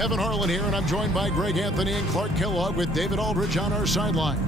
Kevin Harlan here, and I'm joined by Greg Anthony and Clark Kellogg with David Aldridge on our sideline.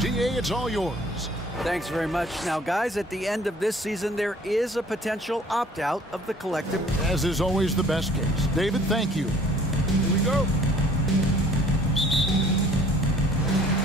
DA, it's all yours. Thanks very much. Now, guys, at the end of this season, there is a potential opt-out of the collective. As is always the best case. David, thank you. Here we go.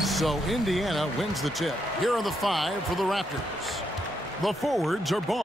So Indiana wins the tip. Here are the 5 for the Raptors. The forwards are Barnes.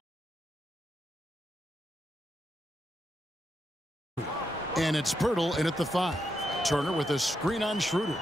And it's Poeltl in at the 5. Turner with a screen on Schroeder.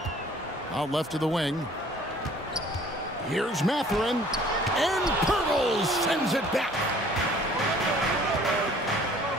Out left to the wing. Here's Mathurin. And Poeltl sends it back.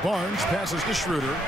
Barnes passes to Schroeder.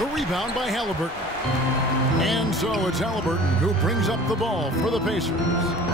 The rebound by Halliburton. And so it's Halliburton who brings up the ball for the Pacers.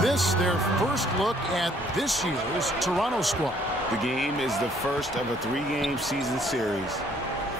This, their first look at this year's Toronto squad. The game is the first of a 3-game season series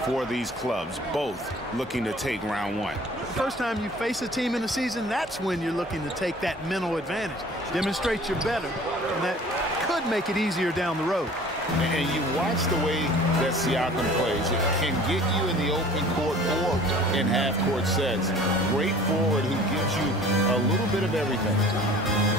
for these clubs, both looking to take round 1. First time you face a team in the season, that's when you're looking to take that mental advantage. Demonstrate you're better, and that could make it easier down the road. And you watch the way that Siakam plays. It can get you in the open court or in half-court sets. Great forward who gives you a little bit of everything.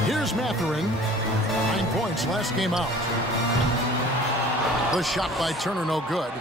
Here's Mathurin. 9 points last game out. The shot by Turner, no good.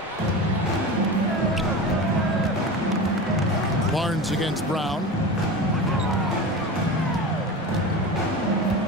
Barnes against Brown.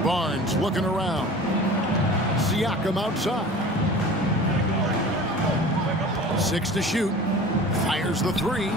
Barnes looking around. Siakam outside. 6 to shoot. Fires the 3.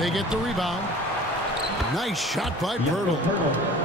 They get the rebound. Nice shot by Poeltl.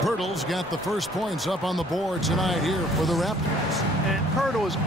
Poeltl's got the first points up on the board tonight here for the Raptors. And Poeltl is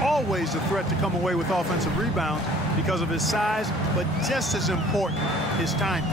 always a threat to come away with offensive rebounds because of his size, but just as important, his timing.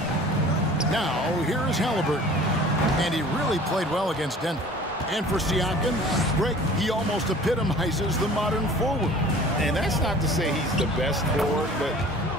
Now, here is Halliburton. And he really played well against Denver. And for Siakam, Greg, he almost epitomizes the modern forward. And that's not to say he's the best forward, but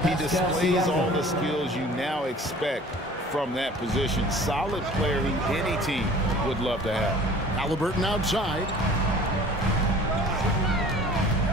he displays all the skills you now expect from that position. Solid player who any team would love to have. Halliburton outside.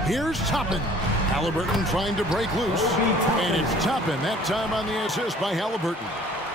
Here's Toppin. Halliburton trying to break loose. And it's Toppin, that time on the assist by Halliburton.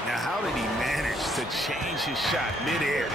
Now, how did he manage to change his shot midair?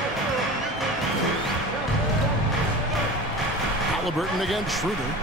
Halliburton against Schroeder.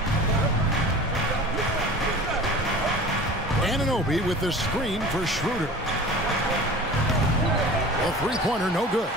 Anunoby with the screen for Schroeder. A three-pointer, no good.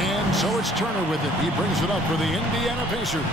And so it's Turner with it. He brings it up for the Indiana Pacers.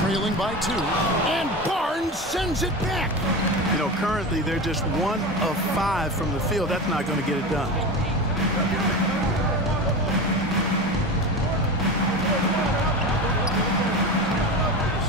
Trailing by 2. And Barnes sends it back. You know, currently they're just 1 of 5 from the field. That's not going to get it done.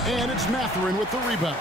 And it's Mathurin with the rebound.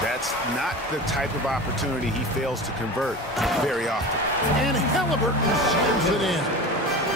That's not the type of opportunity he fails to convert very often. And Halliburton slams it in.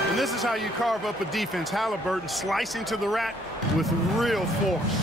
And this is how you carve up a defense. Halliburton slicing to the rack with real force.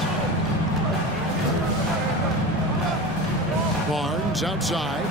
Barnes outside.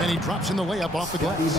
And he drops in the layup off the glass.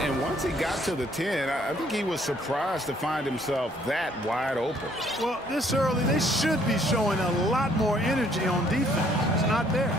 And once he got to the 10, I think he was surprised to find himself that wide open. Well, this early, they should be showing a lot more energy on defense. It's not there.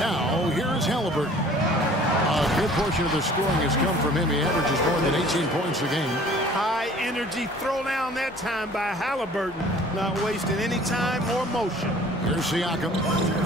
Now, here's Halliburton. A good portion of the scoring has come from him. He averages more than 18 points a game. High energy throw down that time by Halliburton. Not wasting any time or motion. Here's Siakam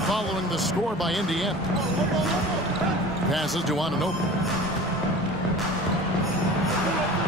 following the score by Indiana. Passes to Anunoby.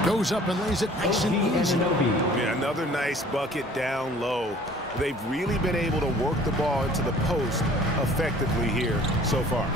Goes up and lays it nice and easy. Yeah, another nice bucket down low. They've really been able to work the ball into the post effectively here so far.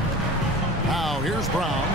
Now, here's Brown.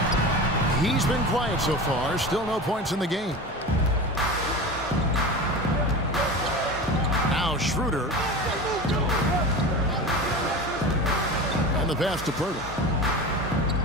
He's been quiet so far. Still no points in the game. Now, Schroeder. And the pass to Poeltl.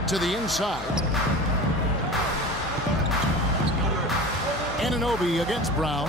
To the inside. Anunoby against Brown.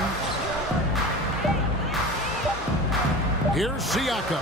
Here's Siakam.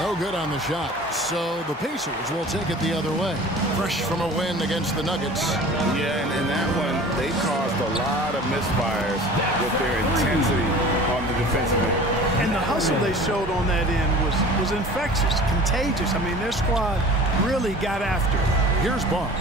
No good on the shot. So the Pacers will take it the other way. Fresh from a win against the Nuggets. Yeah, and that one, they caused a lot of misfires with their intensity on the defensive end. And the hustle they showed on that end was infectious, contagious. I mean, their squad really got after it. Here's Barnes.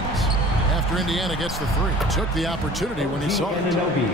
After Indiana gets the three, took the opportunity when he saw it.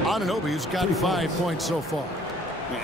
Anunoby's got 5 points so far.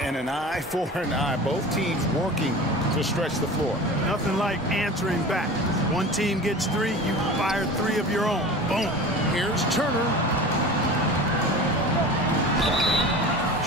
And an eye for an eye. Both teams working to stretch the floor. Nothing like answering back. One team gets 3, you fire 3 of your own. Boom. Here's Turner.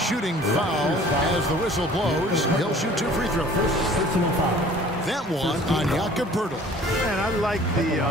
Shooting foul as the whistle blows. He'll shoot 2 free throws. That one on Jakob Poeltl. Man, I like the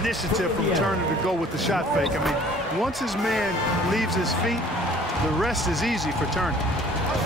initiative from Turner to go with the shot fake. I mean, once his man leaves his feet, the rest is easy for Turner.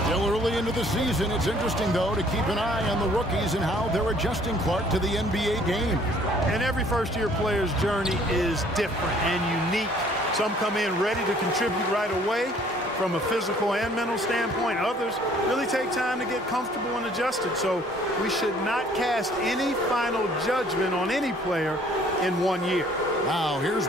Still early into the season. It's interesting, though, to keep an eye on the rookies and how they're adjusting, Clark, to the NBA game. And every first-year player's journey is different and unique. Some come in ready to contribute right away from a physical and mental standpoint. Others really take time to get comfortable and adjusted. So we should not cast any final judgment on any player in 1 year. Now here's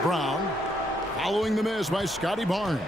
Brown. Following the miss by Scotty Barnes.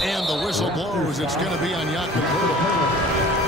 And the whistle blows. It's going to be on Jakob Poeltl.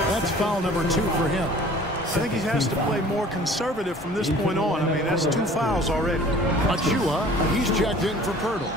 That's foul number 2 for him. I think he has to play more conservative from this point on. I mean, that's 2 fouls already. Achiuwa, he's checked in for Poeltl.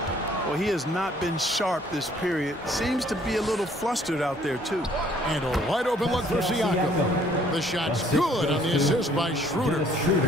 Well, he has not been sharp this period. Seems to be a little flustered out there, too. And a wide open look for Siakam. The shot's good on the assist by Schroeder.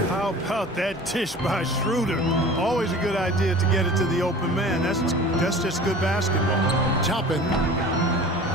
How about that dish by Schroeder? Always a good idea to get it to the open man. That's just good basketball. Toppin,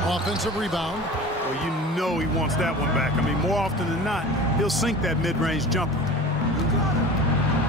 offensive rebound. Well, you know he wants that one back. I mean, more often than not, he'll sink that mid-range jumper.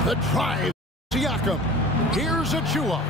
The drive. Siakam. Here's Achiuwa.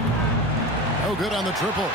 No good on the triple.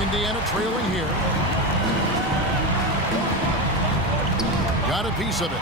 Indiana trailing here. Got a piece of it.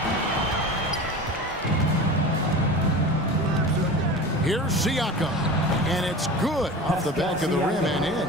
Here's Siakam. And it's good off the back of the rim and in.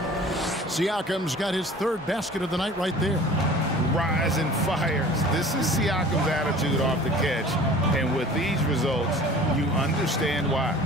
Siakam's got his 3rd basket of the night right there. Rise and fires. This is Siakam's attitude off the catch. And with these results, you understand why.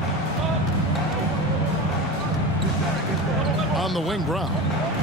On the wing, Brown.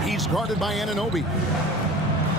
He's guarded by Anunoby.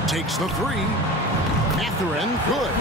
Takes the 3. Mathurin, good.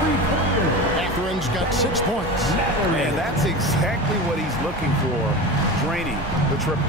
Mathurin's got 6 points. And that's exactly what he's looking for, draining the triple.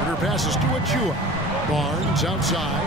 Order passes to Achiuwa. Barnes outside.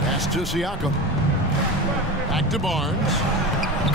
Pass to Siakam. Back to Barnes.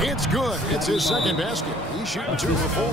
It's good. It's his 2nd basket. He's shooting 2 for 4.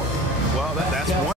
Well, that's one.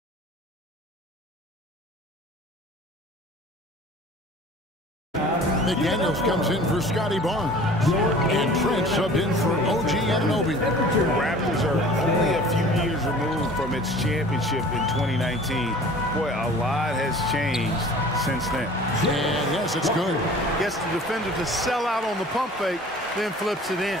McDaniels comes in for Scotty Barnes. And Trent subbed in for OG Anunoby. The Raptors are only a few years removed from its championship in 2019. Boy, a lot has changed since then. And yes, it's good. Gets the defender to sell out on the pump fake, then flips it in.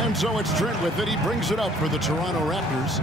And so it's Trent with it. He brings it up for the Toronto Raptors.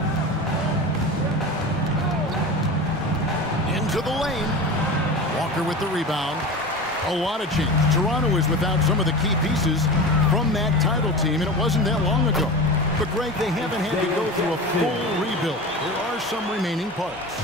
Into the lane. Walker with the rebound. A lot of change. Toronto is without some of the key pieces from that title team, and it wasn't that long ago. But, Greg, they haven't had to go through a full rebuild. There are some remaining parts.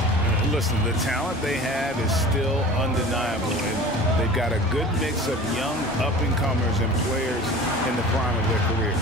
Listen, the talent they have is still undeniable, and they've got a good mix of young up-and-comers and players in the prime of their career.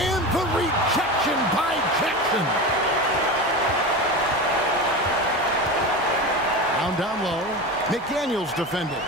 And the rejection by Jackson. Down low. McDaniels defended.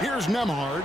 Here's Nembhard.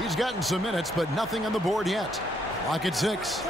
He's gotten some minutes, but nothing on the board yet. Clock at 6.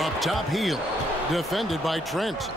Up top, Hield. Defended by Trent.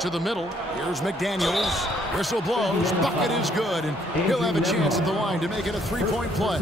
To the middle. Here's McDaniels. Whistle blows. Bucket is good, and he'll have a chance at the line to make it a 3-point play.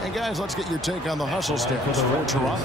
And guys, let's get your take on the hustle stats for Toronto.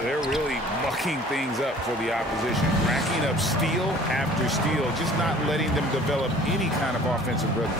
They're really mucking things up for the opposition, racking up steal after steal, just not letting them develop any kind of offensive rhythm.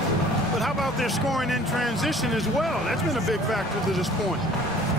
But how about their scoring in transition as well? That's been a big factor to this point.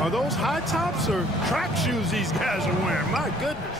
Are those high tops or track shoes these guys are wearing? My goodness.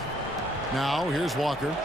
Now, here's Walker.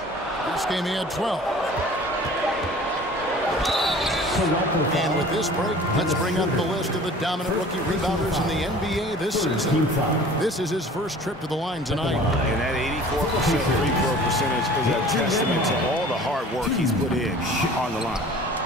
This game he had 12. And with this break, let's bring up the list of the dominant rookie rebounders in the NBA this season. This is his first trip to the line tonight. And that 84% free throw percentage is a testament to all the hard work he's put in on the line.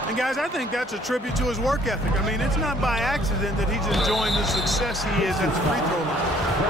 And, guys, I think that's a tribute to his work ethic. I mean, it's not by accident that he's enjoying the success he is at the free throw line.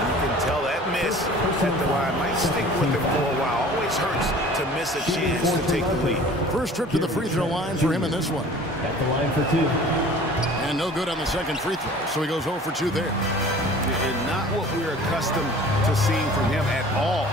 You can tell that miss at the line might stick with him for a while. Always hurts to miss a chance to take the lead. First trip to the free throw line for him in this one. At the line for 2. And no good on the second free throw, so he goes 0 for 2 there. And not what we're accustomed to seeing from him at all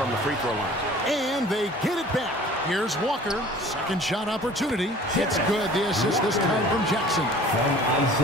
from the free throw line. And they get it back. Here's Walker. Second shot opportunity. It's good. The assist this time from Jackson.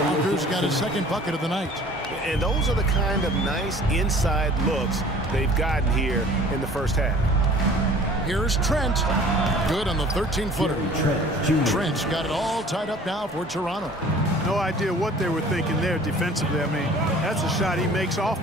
Walker's got his second bucket of the night. And those are the kind of nice inside looks they've gotten here in the first half. Here's Trent. Good on the 13-footer. Trent's got it all tied up now for Toronto. No idea what they were thinking there defensively. I mean, that's a shot he makes off.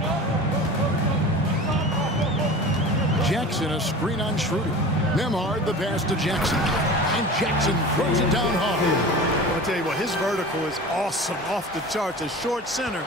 Jackson, a screen on Schroeder. Nembhard, the pass to Jackson. And Jackson throws it down hard. I'll tell you what, his vertical is awesome, off the charts. A short center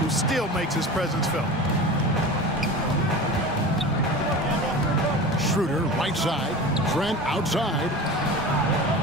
who still makes his presence felt. Schroeder, right side. Trent outside.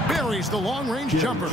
Buries the long-range jumper.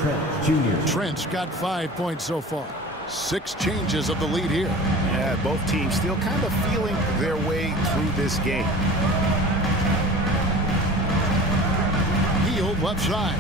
Trent's got 5 points so far. 6 changes of the lead here. Yeah, both teams still kind of feeling their way through this game. Hield left side.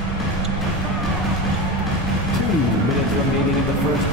2 minutes remaining in the first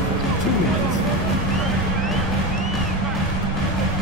2 minutes.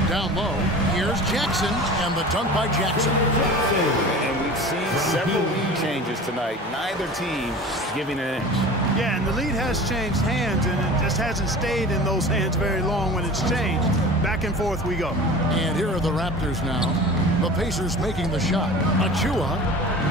Down low, here's Jackson, and the dunk by Jackson. And we've seen several lead changes tonight. Neither team giving an inch. Yeah, and the lead has changed hands, and it just hasn't stayed in those hands very long when it's changed. Back and forth we go. And here are the Raptors now. The Pacers making the shot. Achua.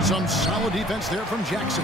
Some solid defense there from Jackson.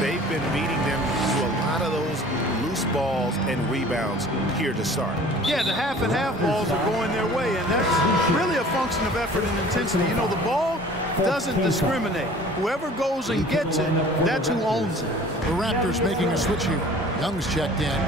They've been beating them to a lot of those loose balls and rebounds here to start. Yeah, the half and half balls are going their way, and that's really a function of effort and intensity. You know, the ball doesn't discriminate. Whoever goes and gets it, that's who owns it. The Raptors making a switch here. Young's checked in.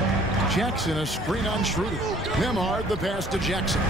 Jackson, a screen on Schroeder. Nembhard, the pass to Jackson.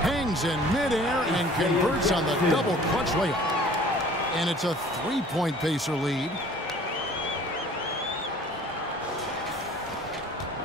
Hangs in midair and converts on the double clutch layup. And it's a 3-point Pacer lead.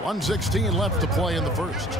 1:16 left to play in the first.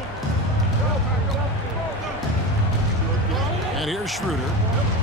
And here's Schroeder.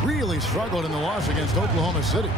Really struggled in the loss against Oklahoma City.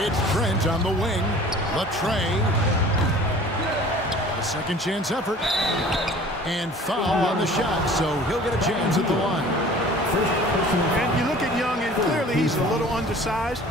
It's Trent on the wing. Latrey. A second chance effort. And foul on the shot, so he'll get a chance at the line. And you look at Young, and clearly he's a little undersized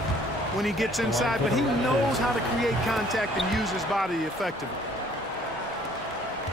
when he gets inside, but he knows how to create contact and use his body effectively.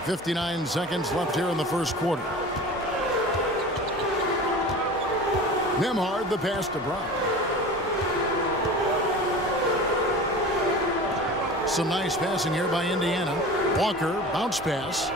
59 seconds left here in the first quarter. Nembhard, the pass to Brown. Some nice passing here by Indiana. Walker, bounce pass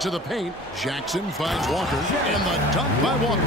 to the paint. Jackson finds Walker, and the dunk by Walker.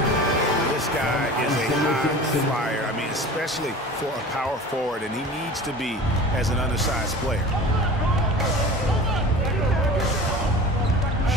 This guy is a high flyer. I mean, especially for a power forward, and he needs to be as an undersized player.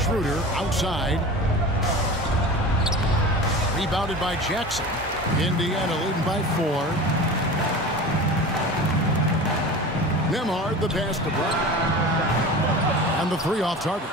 Schroeder outside. Rebounded by Jackson. Indiana leading by 4. Nembhard, the pass to Brown. And the 3 off target.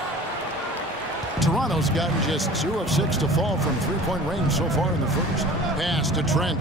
Toronto's gotten just 2 of 6 to fall from 3-point range so far in the first. Pass to Trent.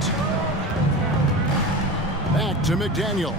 Back to McDaniel.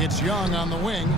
It's Young on the wing.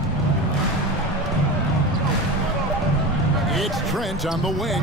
It's Trent on the wing.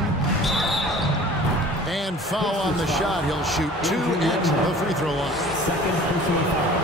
And foul on the shot. He'll shoot 2 at the free throw line.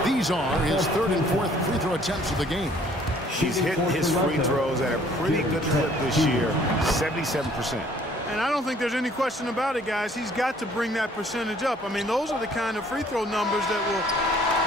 These are his 3rd and 4th free throw attempts of the game. He's hitting his free throws at a pretty good clip this year, 77%. And I don't think there's any question about it, guys. He's got to bring that percentage up. I mean, those are the kind of free throw numbers that will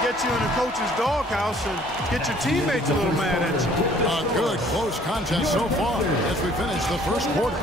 get you in a coach's doghouse and get your teammates a little mad at you. A good close contest so far as we finish the first quarter.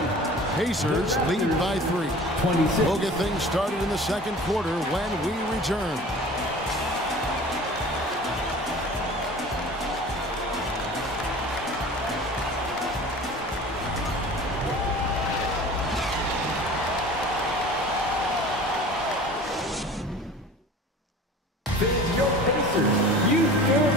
Pacers lead by 3. We'll get things started in the second quarter when we return.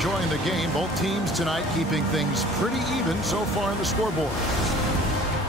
enjoying the game. Both teams tonight keeping things pretty even so far on the scoreboard.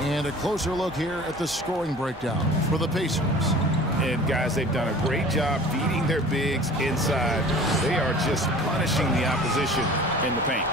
And a closer look here at the scoring breakdown for the Pacers. And guys, they've done a great job feeding their bigs inside. They are just punishing the opposition in the paint.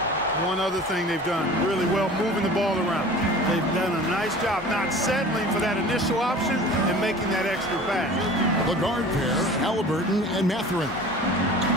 One other thing they've done really well, moving the ball around. They've done a nice job not settling for that initial option and making that extra pass. The guard pair, Halliburton and Mathurin.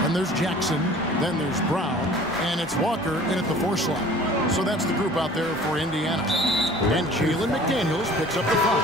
And there's Jackson, then there's Brown, and it's Walker in at the 4 slot. So that's the group out there for Indiana. And Jalen McDaniels picks up the foul.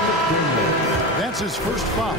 That's his first foul.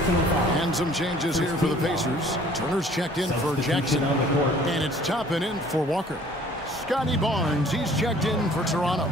And some changes here for the Pacers. Turner's checked in for Jackson, and it's Toppin in for Walker. Scotty Barnes, he's checked in for Toronto.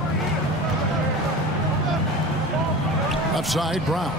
Upside, Brown.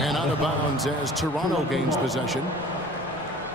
And out of bounds as Toronto gains possession.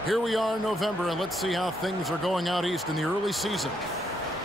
Here we are in November, and let's see how things are going out east in the early season.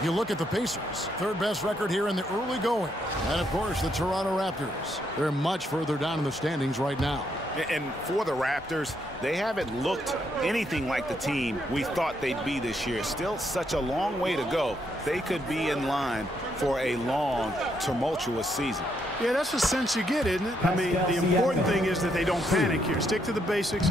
You look at the Pacers, third best record here in the early going. And, of course, the Toronto Raptors. They're much further down in the standings right now. And for the Raptors, they haven't looked anything like the team we thought they'd be this year. Still such a long way to go. They could be in line for a long, tumultuous season. Yeah, that's the sense you get, isn't it? I mean, the important thing is that they don't panic here. Stick to the basics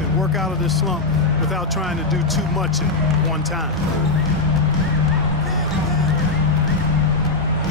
and work out of this slump without trying to do too much at one time.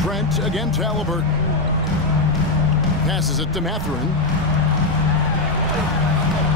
Trent against Halliburton. Passes it to Mathurin.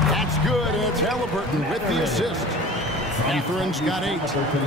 That's good. It's Halliburton with the assist. Mathurin's got 8.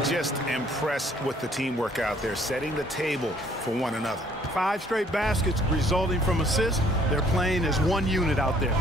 Just impressed with the teamwork out there, setting the table for one another. 5 straight baskets resulting from assists. They're playing as one unit out there.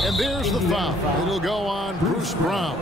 And there's the foul. It'll go on Bruce Brown.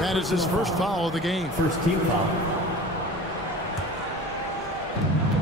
That is his first foul of the game. First team foul.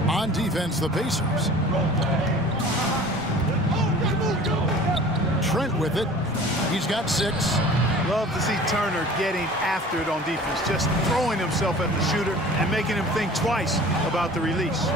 On defense, the Pacers. Trent with it. He's got 6. Love to see Turner getting after it on defense, just throwing himself at the shooter and making him think twice about the release.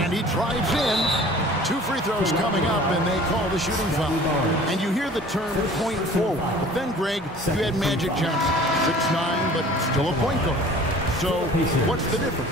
And he drives in. 2 free throws coming up, and they call the shooting foul. And you hear the term point forward. But then, Greg, you had Magic Johnson, 6'9", but still a point guard. So what's the difference?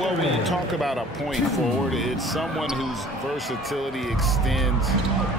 Well, when you talk about a point forward, it's someone whose versatility extends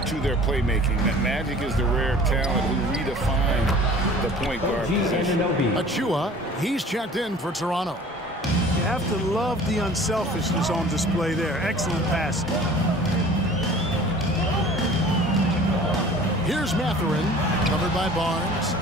to their playmaking. Magic is the rare talent who redefined the point guard position. Achua, he's checked in for Toronto. You have to love the unselfishness on display there. Excellent pass. Here's Mathurin, covered by Barnes.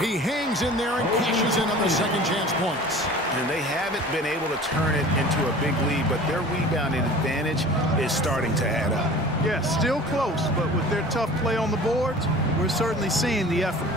He hangs in there and cashes in on the second chance points. And they haven't been able to turn it into a big lead, but their rebounding advantage is starting to add up. Yeah, still close, but with their tough play on the boards, we're certainly seeing the effort.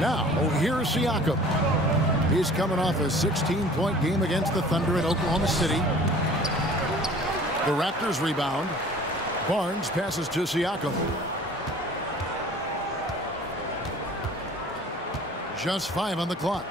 Now, here's Siakam. He's coming off a 16-point game against the Thunder in Oklahoma City. The Raptors rebound. Barnes passes to Siakam. Just 5 on the clock.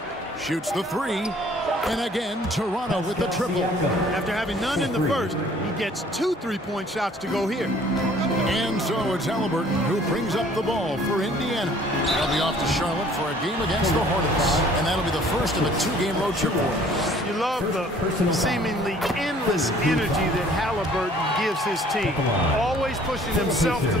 Shoots the 3. And again, Toronto with the triple. After having none in the first, he gets 2 3-point shots to go here. And so it's Halliburton who brings up the ball for Indiana. They'll be off to Charlotte for a game against the Hornets. And that'll be the first of a 2-game road trip for them. You love the seemingly endless energy that Halliburton gives his team. Always pushing himself to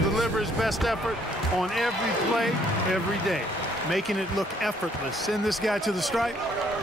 deliver his best effort on every play, every day. Making it look effortless. Send this guy to the stripe,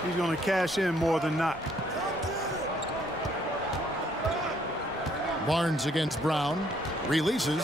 he's going to cash in more than not. Barnes against Brown. Releases.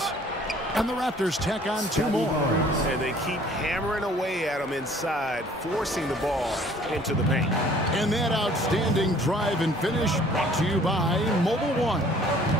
And the Raptors tack on 2 more. And they keep hammering away at him inside, forcing the ball into the paint. And that outstanding drive and finish brought to you by Mobile One.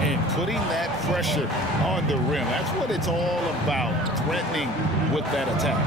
And putting that pressure on the rim. That's what it's all about, threatening with that attack.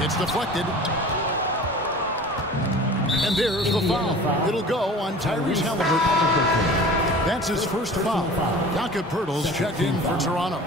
It's deflected. And there's the foul. It'll go on Tyrese Halliburton. That's his first foul. Jakob Poeltl's checked in for Toronto.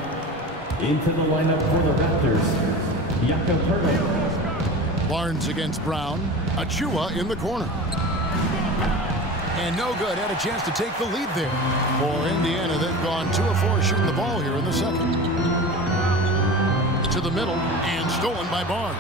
Into the lineup for the Raptors, Jakob Poeltl. Barnes against Brown. Achua in the corner. And no good. Had a chance to take the lead there. For Indiana, they've gone 2 of 4 shooting the ball here in the second. To the middle and stolen by Barnes.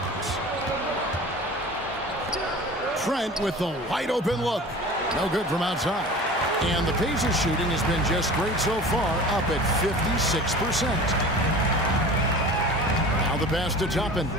Trent with the wide open look. No good from outside. And the Pacers shooting has been just great so far, up at 56%. Now the pass to Toppin.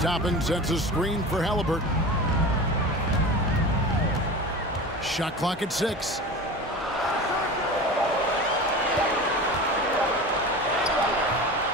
Toppin sets a screen for Halliburton. Shot clock at 6.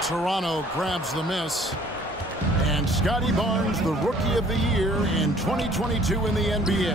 Toronto grabs the miss. And Scotty Barnes, the Rookie of the Year in 2022 in the NBA.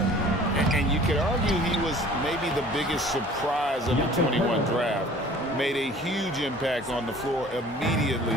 And you could argue he was maybe the biggest surprise of the 21 draft. Made a huge impact on the floor immediately.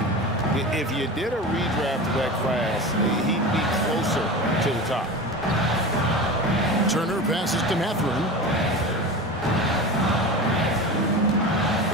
If you did a redraft of that class, he'd be closer to the top. Turner passes to Mathurin.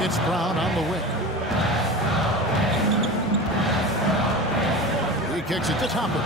It's Brown on the wing. He kicks it to Toppin.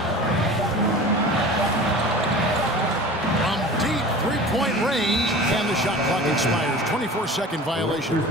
From deep three-point range, and the shot clock expires. 24-second violation.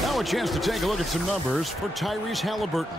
Now a chance to take a look at some numbers for Tyrese Halliburton.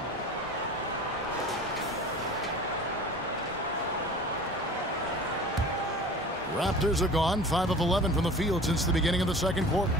Raptors are gone 5 of 11 from the field since the beginning of the second quarter.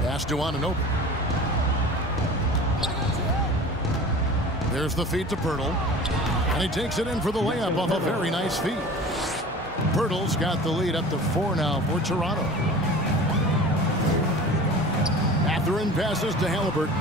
Pass to Anunoby. There's the feed to Poeltl. And he takes it in for the layup off a very nice feed. Poeltl's got the lead up to 4 now for Toronto. Mathurin passes to Halliburton.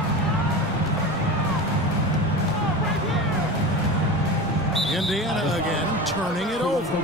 Indiana again turning it over.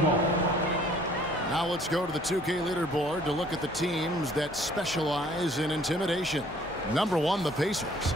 Now let's go to the 2K leaderboard to look at the teams that specialize in intimidation. Number 1, the Pacers.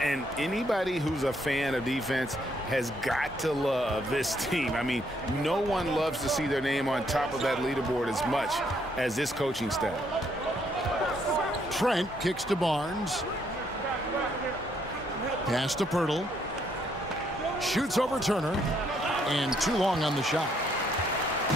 And anybody who's a fan of defense has got to love this team. I mean, no one loves to see their name on top of that leaderboard as much as this coaching staff. Trent kicks to Barnes. Pass to Poeltl. Shoots over Turner. And too long on the shot.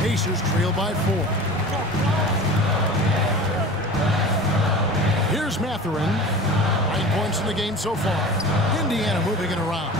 Pacers trail by 4. Here's Mathurin. 9 points in the game so far. Indiana moving it around.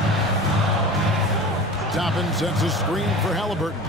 Toppin sets a screen for Halliburton.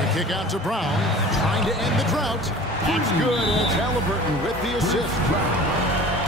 The kick out to Brown. Trying to end the drought. It's good. It's Halliburton with the assist.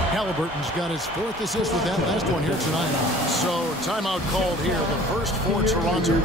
Halliburton's got his 4th assist with that last one here tonight. So timeout called here. The first for Toronto.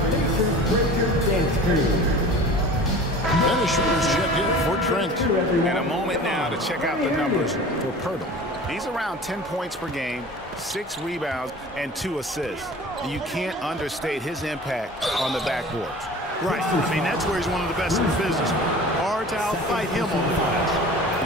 Dennis Schroeder's checked in for Trent. And a moment now to check out the numbers for Poeltl. He's around 10 points per game, 6 rebounds, and 2 assists. You can't understate his impact on the backboards. Right. I mean, that's where he's one of the best in the business. Hard to outfight him on the glass.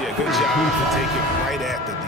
Yeah, good job to take it right at the D.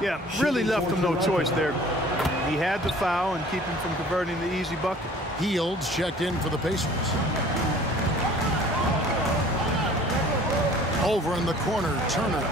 Yeah, really left him no choice there. He had to foul and keep him from converting the easy bucket. Hields checked in for the Pacers. Over in the corner, Turner.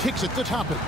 Kicks it to Toppin.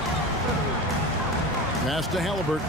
Pass to Halliburton.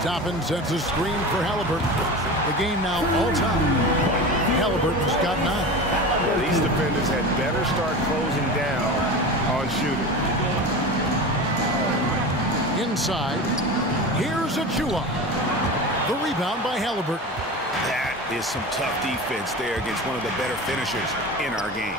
Toppin sets a screen for Halliburton. The game now all-time. Halliburton's got 9. These defenders had better start closing down on shooting. Inside, here's Achua. The rebound by Halliburton. That is some tough defense there against one of the better finishers in our game.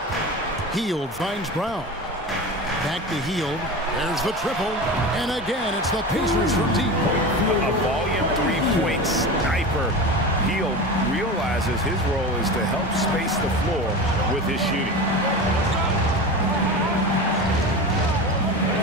Hield finds Brown. Back to Hield. There's the triple. And again, it's the Pacers from deep. A volume 3-point sniper. Hield realizes his role is to help space the floor with his shooting.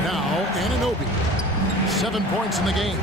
Now, Anunoby. 7 points in the game.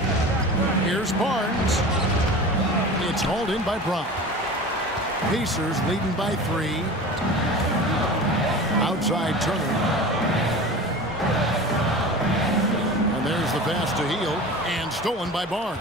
Here's Barnes. It's hauled in by Brown. Pacers leading by 3. Outside Turner. And there's the pass to Hield. And stolen by Barnes.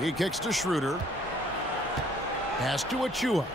He kicks to Schroeder. Pass to Achua.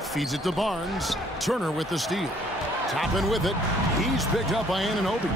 Feeds it to Barnes. Turner with the steal. Toppin with it. He's picked up by Anunoby.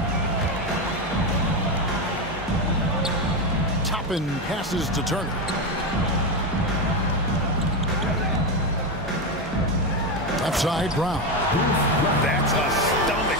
Toppin passes to Turner. Left side, Brown. That's a stomach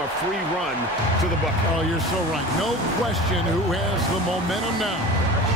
a free run to the bucket. Oh, you're so right. No question who has the momentum now.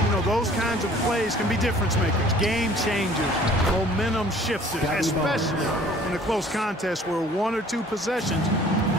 You know, those kinds of plays can be difference makers, game changers, momentum shifters, especially in a close contest where 1 or 2 possessions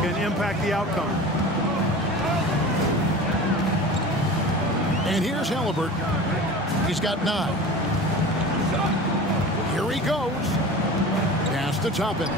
can impact the outcome. And here's Halliburton. He's got 9. Here he goes. Pass to Toppin.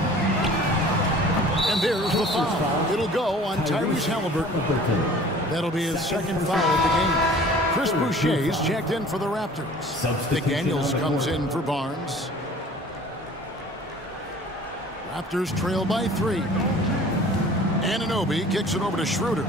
And there's the foul. It'll go on Tyrese Halliburton. That'll be his second foul of the game. Chris Boucher's checked in for the Raptors. McDaniels comes in for Barnes. Raptors trail by 3. Anunoby kicks it over to Schroeder.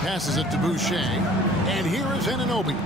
Passes it to Boucher. And here is Anunoby.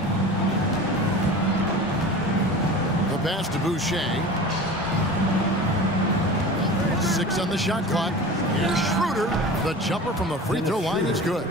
The pass to Boucher. 6 on the shot clock. Here's Schroeder. The jumper from the free throw line is good.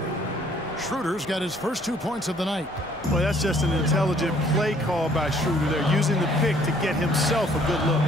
Schroeder's got his first 2 points of the night. Well, that's just an intelligent play call by Schroeder there, using the pick to get himself a good look.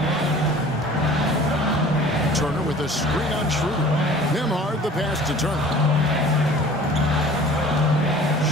Turner with a screen on Schroeder. Nembhard the pass to Turner.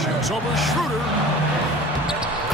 Shoots over Schroeder.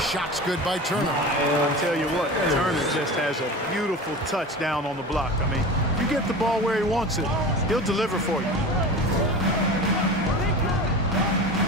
Shot's good by Turner. I'll tell you what, Turner just has a beautiful touchdown on the block. I mean, you get the ball where he wants it, he'll deliver for you.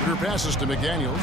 Schroeder passes to McDaniels.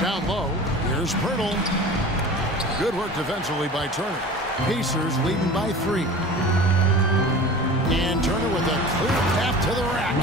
Down low, here's Pirtle. Good work defensively by Turner. Pacers leading by 3. And Turner with a clear path to the rack.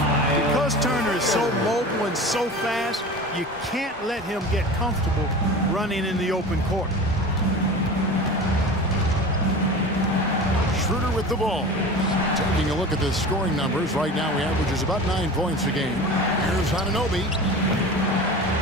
Because Turner is so mobile and so fast, you can't let him get comfortable running in the open court. Schroeder with the ball. Taking a look at the scoring numbers. Right now he averages about 9 points a game. Here's Anunoby.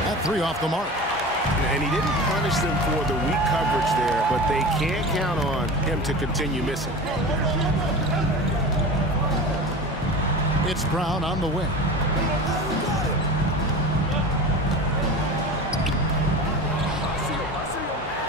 That 3 off the mark. And he didn't punish them for the weak coverage there, but they can't count on him to continue missing. It's Brown on the wing.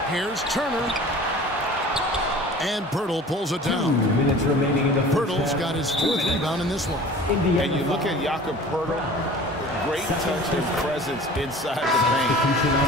Here's Turner. And Pirtle pulls it down. 2 minutes remaining in the first Pirtle's half. got his 4th rebound in this one. Indiana And you look at Jakob Pirtle, great touch and presence inside the paint.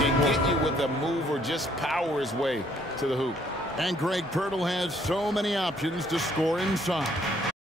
Can get you with a move or just power his way to the hoop. And Greg Pirtle has so many options to score inside.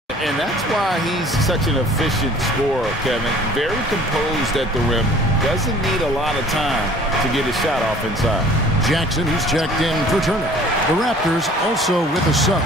And that's why he's such an efficient scorer, Kevin. Very composed at the rim. Doesn't need a lot of time to get his shot off inside. Jackson, who's checked in for Turner. The Raptors also with a sub.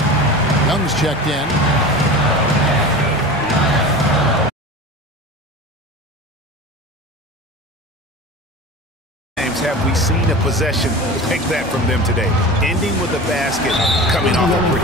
Young's checked in. Have we seen a possession like that from them today? Ending with a basket coming off a break.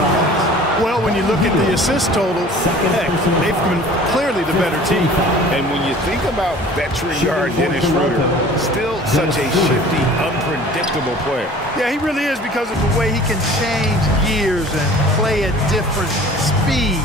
Well, when you look at the assist total, heck, they've been clearly the better team. And when you think about veteran guard Dennis Schroeder, still such a shifty, unpredictable player. Yeah, he really is, because of the way he can change gears and play at different speeds.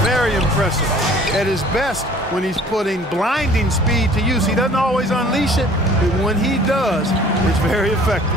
Very impressive. At his best, when he's putting blinding speed to use, he doesn't always unleash it, but when he does, it's very effective.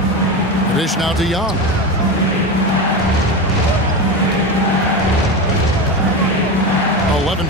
Dish now to Young.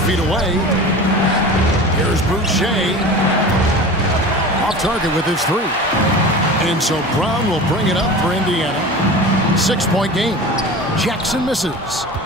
Feet away. Here's Boucher. Off target with his 3. And so Brown will bring it up for Indiana. 6-point game. Jackson misses.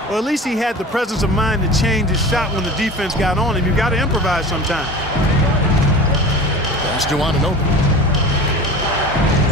Well, at least he had the presence of mind to change his shot when the defense got on him. You've got to improvise sometimes. Pass to Anunoby.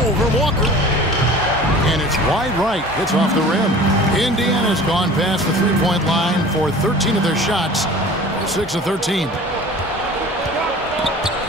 Over Walker. And it's wide right. Hits off the rim. Indiana's gone past the 3-point line for 13 of their shots. 6 of 13.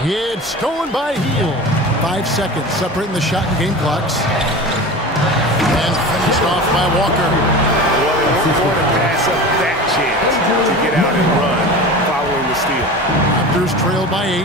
It's stolen by Hield. 5 seconds separating the shot and game clocks. And finished off by Walker. Well, they weren't going to pass up that chance to get out and run following the steal. Raptors trail by 8.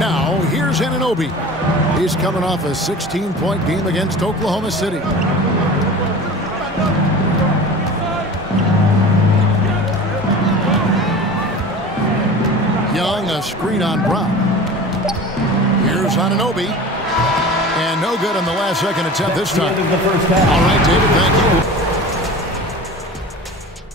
Now, here's Anunoby. He's coming off a 16-point game against Oklahoma City. Young, a screen on Brown. Here's Anunoby. And no good on the last second attempt this time. The first half. All right, David, thank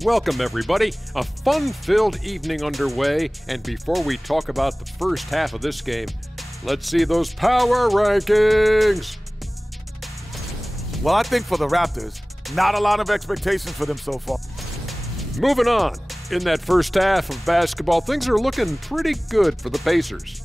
you. Welcome, everybody. A fun-filled evening underway, and before we talk about the first half of this game, let's see those power rankings. Well, I think for the Raptors, not a lot of expectations for them so far. Moving on. In that first half of basketball, things are looking pretty good for the Pacers.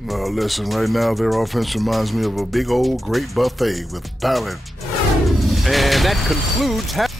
Listen, right now their offense reminds me of a big old great buffet with talent. And that concludes half.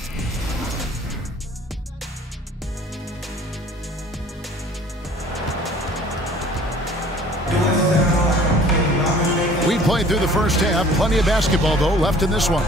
We played through the first half. Plenty of basketball, though, left in this one.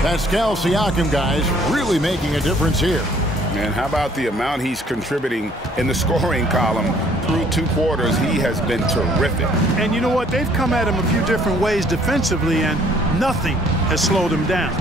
Pascal Siakam, guys, really making a difference here. And how about the amount he's contributing in the scoring column? Through 2 quarters, he has been terrific. And you know what? They've come at him a few different ways defensively, and nothing has slowed him down.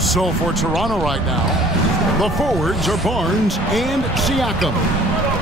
So for Toronto right now, the forwards are Barnes and Siakam.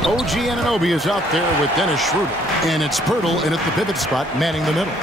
OG Anunoby is out there with Dennis Schroeder. And it's Poeltl in at the pivot spot, manning the middle.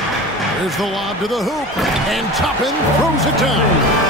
There's the lob to the hoop, and Toppin throws it down.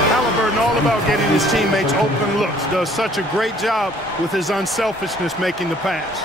Halliburton, all about getting his teammates open looks, does such a great job with his unselfishness making the pass.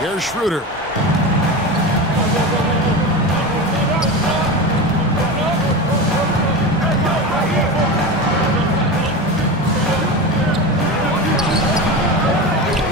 Here's Schroeder.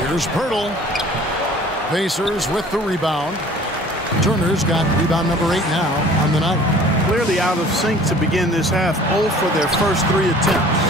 Here's Poeltl. Pacers with the rebound. Turner's got rebound number 8 now on the night. Clearly out of sync to begin this half, 0 for their first 3 attempts.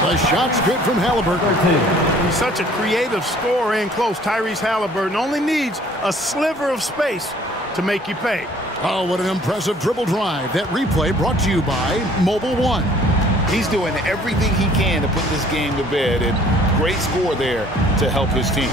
The shot's good from Halliburton. He's such a creative scorer in close. Tyrese Halliburton only needs a sliver of space to make you pay. Oh, what an impressive dribble drive. That replay brought to you by Mobile One. He's doing everything he can to put this game to bed, and great score there to help his team.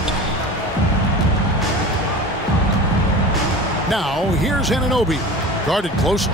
Now, here's Anunoby. Guarded closely.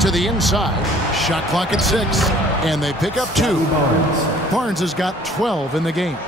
To the inside. Shot clock at 6. And they pick up 2. Barnes has got 12 in the game.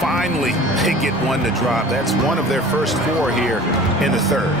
Finally, they get one to drop. That's one of their first 4 here in the third.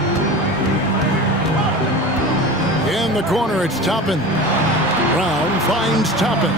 In the corner, it's Toppin. Brown finds Toppin.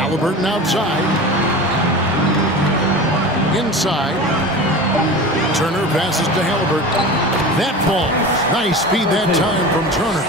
Halliburton outside. Inside. Turner passes to Halliburton. That falls. Nice speed that time from Turner.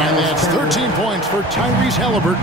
And that's 13 points for Tyrese Halliburton.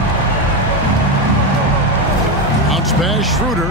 Bounce pass Schroeder.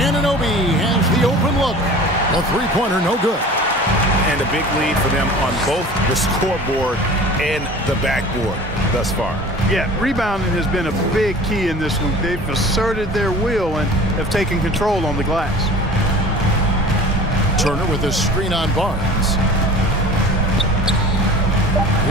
Anunoby has the open look. The three-pointer no good. And a big lead for them on both the scoreboard and the backboard thus far. Yeah, rebounding has been a big key in this one. They've asserted their will and have taken control on the glass. Turner with a screen on Barnes.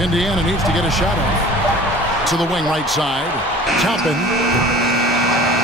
Indiana needs to get a shot off. To the wing right side. Toppin.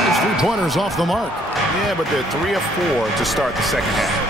His three-pointers off the mark. Yeah, but they're 3 of 4 to start the second half.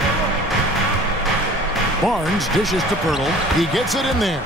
Barnes dishes to Poeltl. He gets it in there.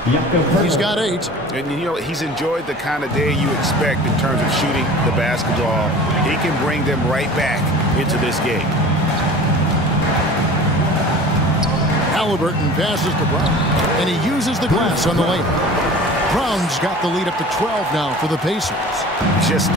He's got 8. And you know, he's enjoyed the kind of day you expect in terms of shooting the basketball. He can bring them right back into this game. Halliburton passes to Brown. And he uses the glass on the layup. Brown's got the lead up to 12 now for the Pacers. Just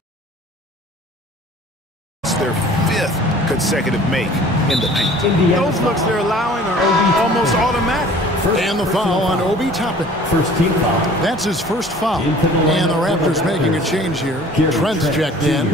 their 5th consecutive make in the paint. Those looks they're allowing are almost automatic. And the foul on Obi Toppin. First team foul. That's his first foul. And the Raptors making a change here. Trent's checked in.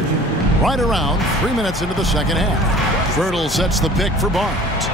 Right around 3 minutes into the second half. Poeltl sets the pick for Barnes.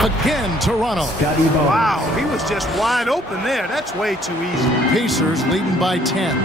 Again, Toronto. Wow, he was just wide open there. That's way too easy. Pacers leading by 10.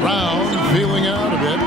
Brown feeling out a bit.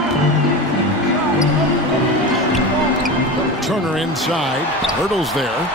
Turner inside. Poeltl's there.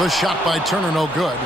The shot by Turner no good.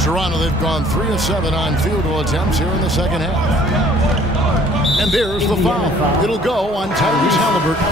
Toronto, they've gone 3 of 7 on field goal attempts here in the second half. And there's the foul. It'll go on Tyrese Halliburton.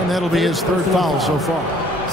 And that'll be his 3rd foul so far.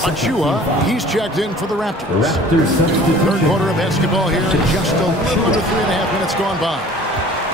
Achua, he's checked in for the Raptors. substitution. Third quarter of basketball here, just a little under 3.5 minutes gone by.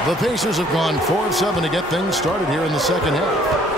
The Pacers have gone 4 of 7 to get things started here in the second half.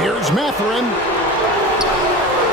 Here's Mathurin.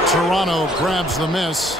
Toronto grabs the miss.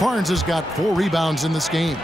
Barnes has got 4 rebounds in this game.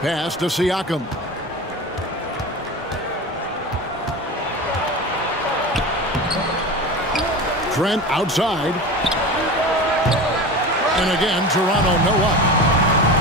Pass to Siakam. Trent outside. And again, Toronto no up.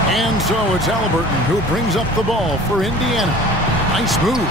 And so it's Haliburton who brings up the ball for Indiana. Nice move.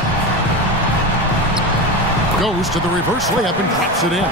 Goes to the reverse layup and drops it in.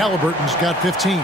Haliburton's got 15.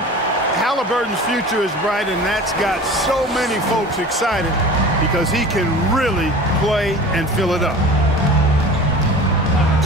Haliburton's future is bright, and that's got so many folks excited because he can really play and fill it up.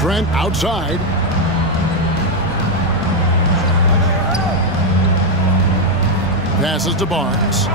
Trent outside. Passes to Barnes.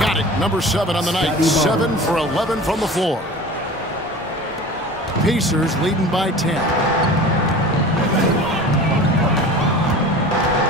Got it. Number 7 on the night. 7 for 11 from the floor. Pacers leading by 10.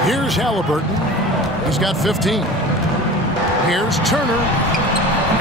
Here's Haliburton. He's got 15. Here's Turner.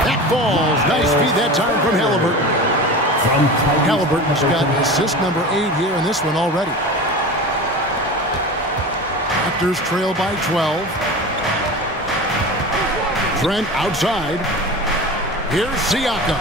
That falls. Nice feed that time from Haliburton. Haliburton's got assist number 8 here in this one already. Raptors trail by 12. Trent outside. Here's Siakam.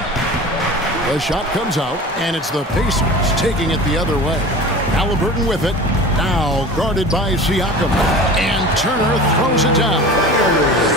The shot comes out, and it's the Pacers taking it the other way. Haliburton with it. Now guarded by Siakam. And Turner throws it down.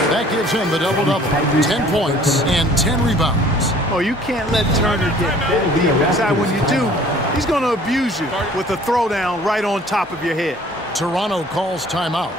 That gives him the double-double. 10 points and 10 rebounds. Oh, you can't let Turner get that deep inside. When you do, he's going to abuse you with a throwdown right on top of your head. Toronto calls timeout.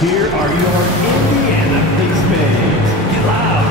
Here are your Indiana Pacers. Get loud.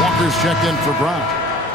Walker's checked in for Brown.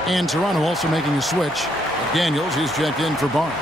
And Toronto also making a switch. Daniels, he's checked in for Barnes.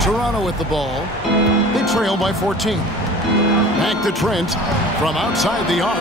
Toronto with the ball. They trail by 14. Back to Trent from outside the arc.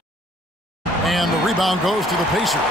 And the rebound goes to the Pacers.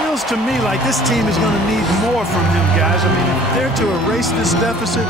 Feels to me like this team is going to need more from him, guys. I mean, if they're to erase this deficit,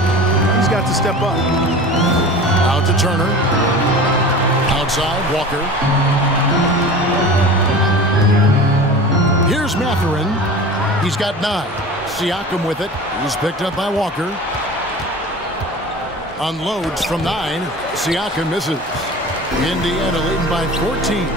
he's got to step up. Out to Turner. Outside, Walker. Here's Mathurin. He's got 9. Siakam with it. He's picked up by Walker. Unloads from 9. Siakam misses. Indiana leading by 14.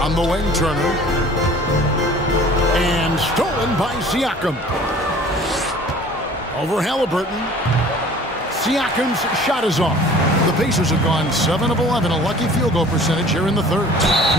On the wing, Turner. And stolen by Siakam. Over Haliburton. Siakam's shot is off. The Pacers have gone 7 of 11, a lucky field goal percentage here in the third.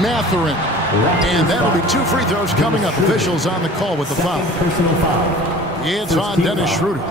Mathurin. And that'll be 2 free throws coming up. Officials on the call with the foul. It's on Dennis Schroeder.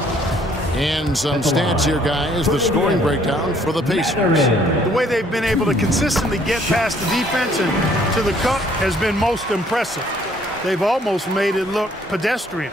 And some stats here, guys. The scoring breakdown for the Pacers. The way they've been able to consistently get past the defense and to the cup has been most impressive. They've almost made it look pedestrian.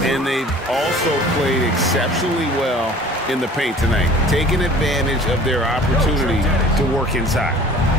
And they've also played exceptionally well in the paint tonight, taking advantage of their opportunity to work inside.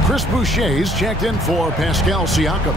Chris Boucher's checked in for Pascal Siakam.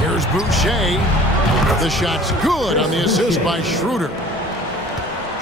Here's Boucher. The shot's good on the assist by Schroeder.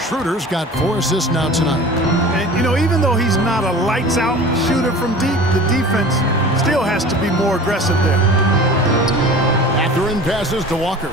Schroeder's got 4 assists now tonight. And, you know, even though he's not a lights-out shooter from deep, the defense still has to be more aggressive there. Mathurin passes to Walker.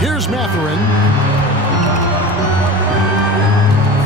Here's Mathurin.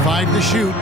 5 to shoot.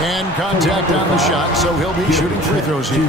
And contact on the shot, so he'll be shooting free throws here.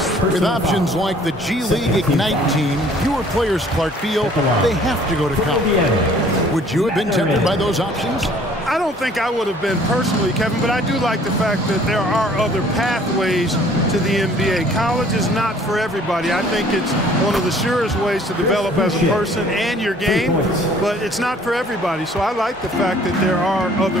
With options like the G League Ignite team, fewer players Clark feel they have to go to college. Would you have been tempted by those options? I don't think I would have been personally, Kevin, but I do like the fact that there are other pathways to the NBA. College is not for everybody. I think it's one of the surest ways to develop as a person and your game, but it's not for everybody. So I like the fact that there are other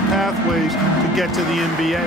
pathways to get to the NBA.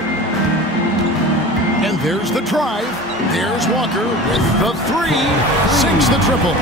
And there's the drive. There's Walker with the three. Sinks the triple.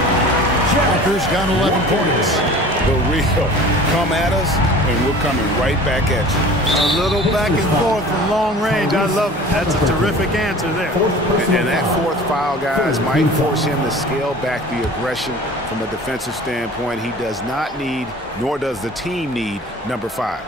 Walker's got 11 points. The real come at us, and we're coming right back at you. A little back and forth from long range. I love it. That's a terrific answer there. And that fourth foul, guys, might force him to scale back the aggression from a defensive standpoint. He does not need, nor does the team need, number 5.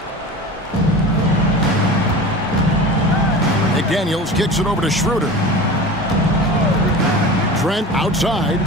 McDaniels kicks it over to Schroeder. Trent outside.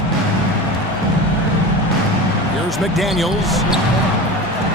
Here's McDaniels.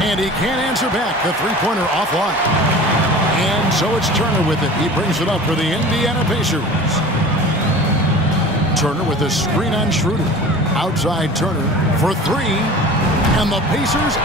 And he can't answer back. The three-pointer offline. And so it's Turner with it. He brings it up for the Indiana Pacers. Turner with a screen on Schroeder. Outside Turner for 3. And the Pacers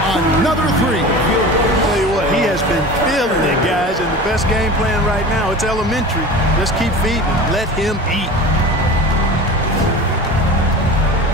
another 3. I'll tell you what, he has been feeling it, guys. And the best game plan right now, it's elementary. Just keep feeding him. Let him eat.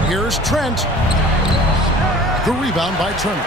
Here's Trent. The rebound by Turner.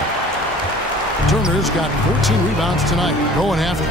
Turner's got 14 rebounds tonight. Going after.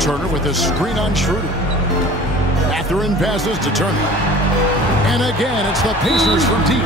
Turner with a screen on Schroeder. Mathurin passes to Turner. And again, it's the Pacers from deep.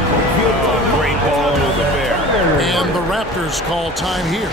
Great ball over there. And the Raptors call time here.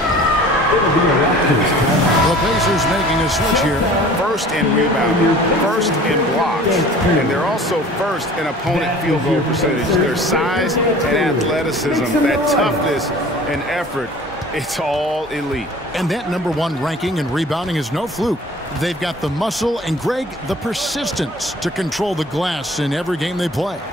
The Pacers making a switch here. First in rebounding, first in blocks, and they're also first in opponent field goal percentage. Their size and athleticism, that toughness and effort, it's all elite. And that #1 ranking in rebounding is no fluke. They've got the muscle and, Greg, the persistence to control the glass in every game they play.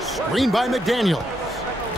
Screen by McDaniel.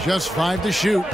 Just 5 to shoot.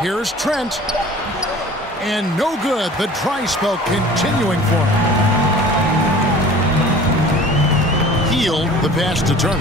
Here's Trent. And no good. The dry spell continuing for him. Hield the pass to Turner.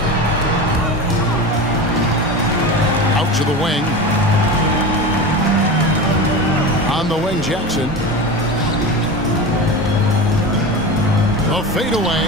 Out to the wing. On the wing, Jackson. A fadeaway.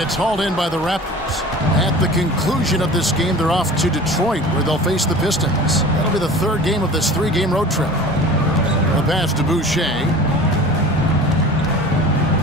It's hauled in by the Raptors. At the conclusion of this game, they're off to Detroit, where they'll face the Pistons. That'll be the 3rd game of this 3-game road trip. The pass to Boucher.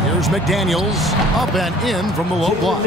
Here's McDaniels. Up and in from the low block.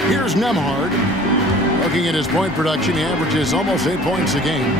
Here's Nembhard. Looking at his point production, he averages almost 8 points a game.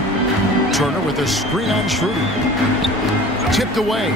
Turner with a screen on Schroeder. Tipped away.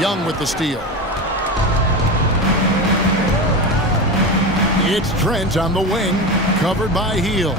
Young with the steal. It's Trent on the wing, covered by Hield.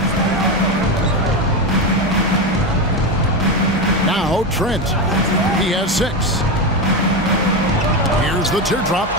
Now Trent. He has 6. Here's the teardrop.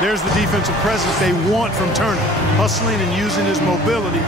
There's the defensive presence they want from Turner, hustling and using his mobility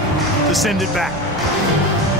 to send it back.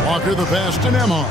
Walker the pass to Nembhard.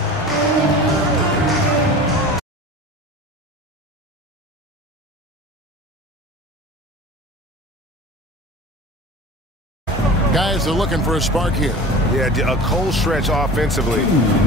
Guys, they're looking for a spark here. Yeah, a cold stretch offensively,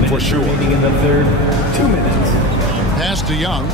for sure. Remaining in the third, 2 minutes. Pass to Young.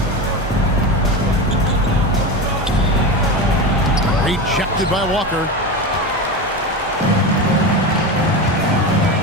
Rejected by Walker.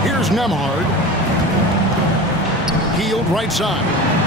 Here's Nembhard. Hield right side.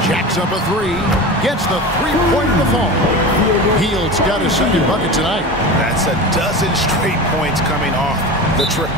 Jacks up a 3. Gets the 3-pointer to fall. Hield's got his second bucket tonight. That's a dozen straight points coming off the triple.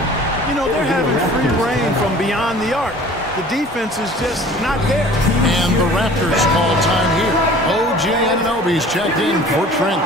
You know, they're having free reign from beyond the arc. The defense is just not there. And the Raptors call time here. OG Anunoby's checked in for Trent.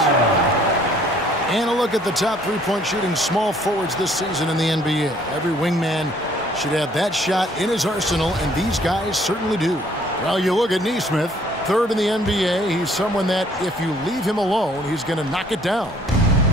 And a look at the top 3-point shooting small forwards this season in the NBA. Every wingman should have that shot in his arsenal, and these guys certainly do. Well, you look at Nesmith, 3rd in the NBA. He's someone that if you leave him alone, he's going to knock it down.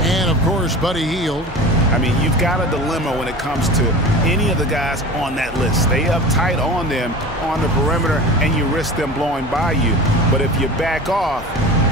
And, of course, Buddy Hield. I mean, you've got a dilemma when it comes to any of the guys on that list. Stay up tight on them on the perimeter, and you risk them blowing by you. But if you back off,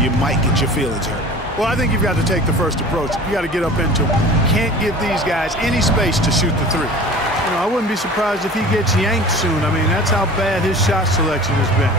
you might get your feelings hurt. Well, I think you've got to take the first approach. You got to get up into them. Can't give these guys any space to shoot the three. You know, I wouldn't be surprised if he gets yanked soon. I mean, that's how bad his shot selection has been.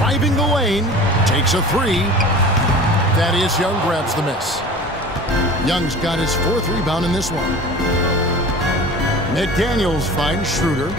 Driving the lane, takes a three. Thaddeus Young grabs the miss. Young's got his 4th rebound in this one. McDaniels finds Schroeder.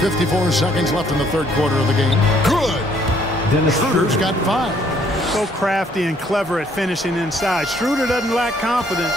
54 seconds left in the 3rd quarter of the game. Good! Schroeder's got 5. So crafty and clever at finishing inside. Schroeder doesn't lack confidence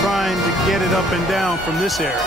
trying to get it up and down from this area.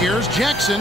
Here's Jackson.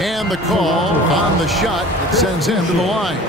And the call on the shot that sends him to the line.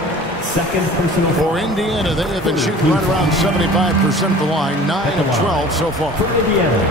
Second personal For Indiana, they have been shooting right around 75% of the line, 9 of 12 so far.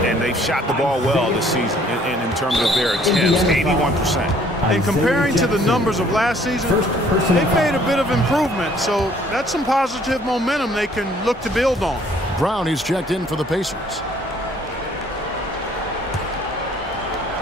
And they've shot the ball well this season in terms of their attempts, 81%. And comparing to the numbers of last season, they've made a bit of improvement. So that's some positive momentum they can look to build on. Brown, he's checked in for the Pacers.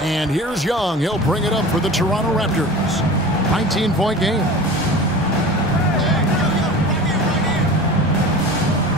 And here's Young. He'll bring it up for the Toronto Raptors. 19-point game.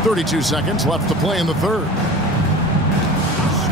32 seconds left to play in the 3rd.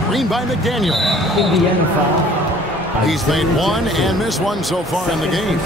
Screen by McDaniel. Indiana foul. He's made 1 and missed 1 so far in the game.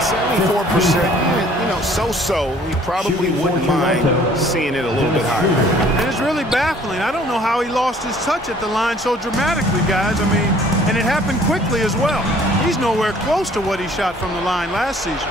74%, you know, so-so. We probably wouldn't mind seeing it a little bit higher. And it's really baffling. I don't know how he lost his touch at the line so dramatically, guys. I mean, and it happened quickly as well. He's nowhere close to what he shot from the line last season.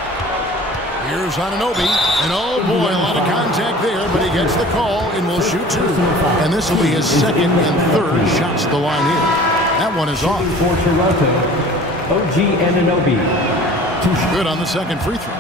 Here's Anunoby, and oh boy, a lot of contact there, but he gets the call and will shoot 2. And this will be his 2nd and 3rd shots at the line here. That one is off. For Toronto, OG Anunoby. Good on the 2nd free throw.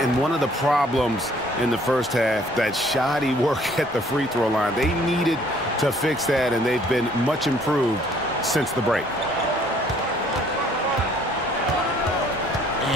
And one of the problems in the first half, that shoddy work at the free throw line. They needed to fix that, and they've been much improved since the break.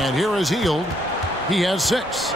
And here is Hield. He has 6.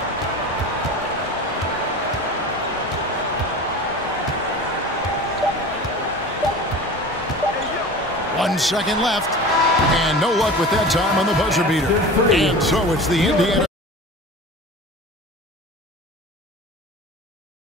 One second left. And no luck with that time on the buzzer beater. And so it's the Indiana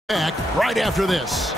back right after this.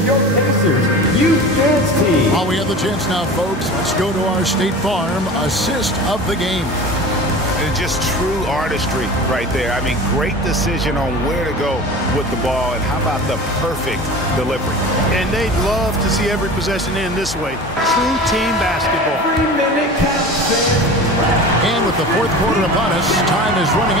Your Pacers Youth Dance Team. While we have the chance now, folks, let's go to our State Farm assist of the game. And just true artistry right there. I mean, great decision on where to go with the ball, and how about the perfect delivery. And they'd love to see every possession end this way. True team basketball. 3-minute countdown. And with the 4th quarter upon us, time is running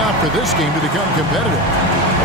out for this game to become competitive.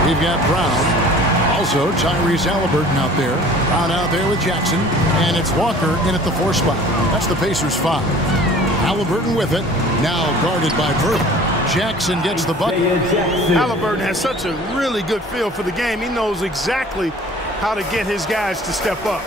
We've got Brown. Also, Tyrese Halliburton out there. Brown out there with Jackson. And it's Walker in at the 4 spot. That's the Pacers 5. Halliburton with it. Now guarded by Burton. Jackson gets the bucket. Halliburton has such a really good feel for the game. He knows exactly how to get his guys to step up.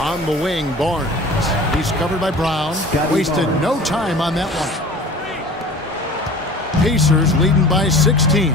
On the wing, Barnes. He's covered by Brown. Wasted no time on that one. Pacers leading by 16.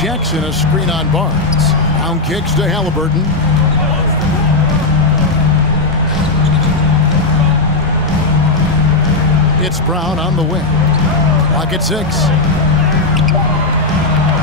Jackson a screen on Barnes. Down kicks to Halliburton. It's Brown on the wing. Clock at 6.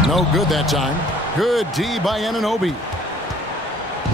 No good that time. Good D by Anunoby.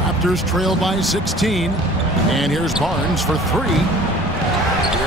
Raptors trail by 16. And here's Barnes for 3.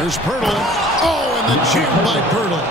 Here's Poeltl. Oh, and the jam by Poeltl.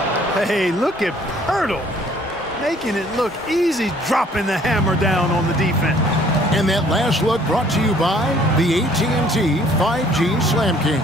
Hey, look at Poeltl. Making it look easy, dropping the hammer down on the defense. And that last look brought to you by the AT&T 5G Slam King.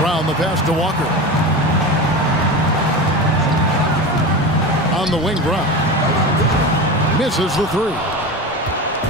Brown the pass to Walker. On the wing, Brown. Misses the 3.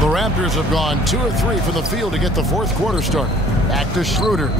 The Raptors have gone 2 of 3 from the field to get the 4th quarter started. Back to Schroeder.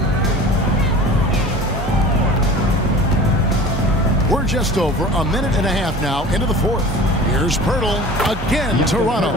We're just over a minute and a half now into the 4th. Here's Poeltl again. Toronto.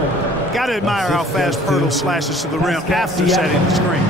Got to admire how fast Poeltl slashes to the rim after setting the screen.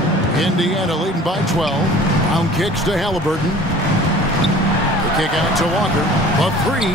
Indiana leading by 12. Round kicks to Halliburton. The kick out to Walker. The three.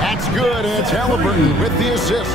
That's good. And it's Halliburton with the assist.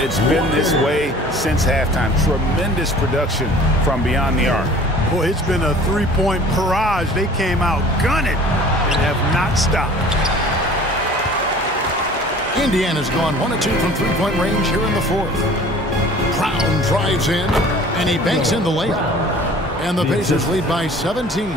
It's been this way since halftime. Tremendous production from beyond the arc. Boy, it's been a three-point barrage. They came out gunning and have not stopped. Indiana's gone 1 of 2 from three-point range here in the fourth. Brown drives in, and he banks in the layup. And the Pacers lead by 17.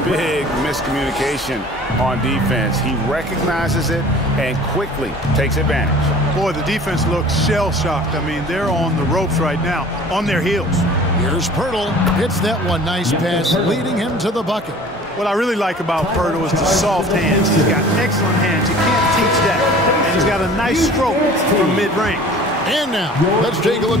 Big miscommunication on defense. He recognizes it and quickly takes advantage. Boy, the defense looks shell-shocked. I mean, they're on the ropes right now, on their heels. Here's Poeltl. Hits that one. Nice pass, leading him to the bucket. What I really like about Poeltl is the soft hands. He's got excellent hands. You can't teach that. And he's got a nice stroke from mid-range. And now, let's take a look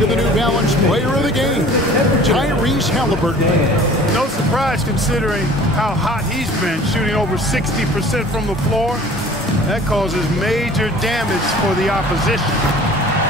at the New Balance player of the game, Tyrese Halliburton. No surprise considering how hot he's been, shooting over 60% from the floor. That causes major damage for the opposition.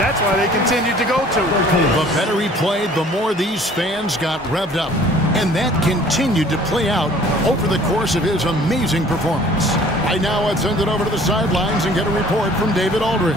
That's why they continued to go to him. The better he played, the more these fans got revved up. And that continued to play out over the course of his amazing performance. Right now, let's send it over to the sidelines and get a report from David Aldridge.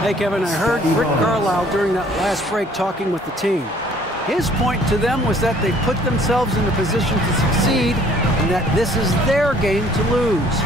Hey, Kevin, I heard Rick Carlisle during that last break talking with the team. His point to them was that they put themselves in a position to succeed and that this is their game to lose.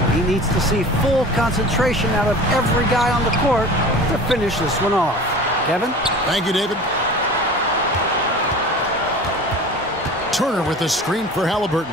So he needs to see full concentration out of every guy on the court to finish this one off. Kevin? Thank you, David. Turner with the screen for Halliburton.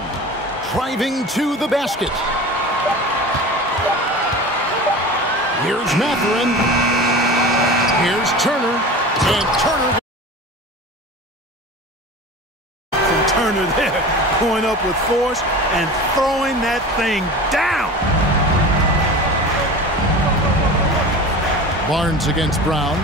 Driving to the basket. Here's Mathurin. Here's Turner. And Turner. From Turner there, going up with force and throwing that thing down. Barnes against Brown.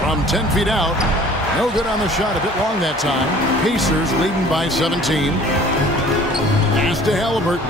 From 10 feet out. No good on the shot. A bit long that time. Pacers leading by 17. Pass to Halliburton.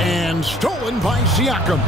And stolen by Siakam.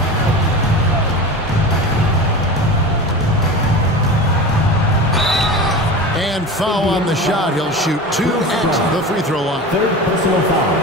And foul on the shot. He'll shoot 2 at the free throw line. Third personal foul.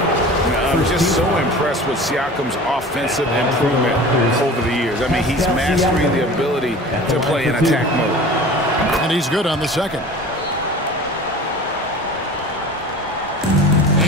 I'm just so impressed with Siakam's offensive improvement over the years. I mean, he's mastering the ability to play in attack mode. And he's good on the second.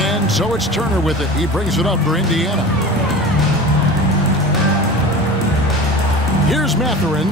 And so it's Turner with it. He brings it up for Indiana. Here's Mathurin.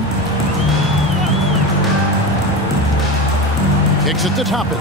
Kicks it to Toppin.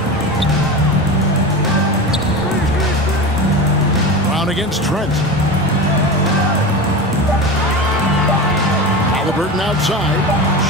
Brown against Trent. Halliburton outside.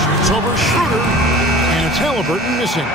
Shoots over Schroeder. And it's Halliburton missing.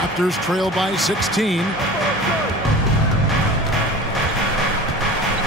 Raptors trail by 16.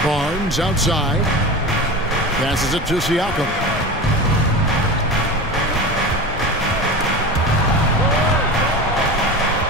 Barnes outside. Passes it to Siakam.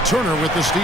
Turner with the steal.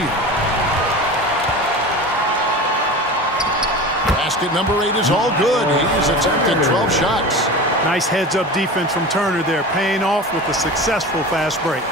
Basket number 8 is all good. He's attempted 12 shots. Nice heads-up defense from Turner there, paying off with a successful fast break.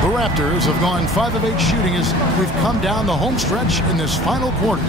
The Raptors have gone 5 of 8 shooting as we've come down the home stretch in this final quarter.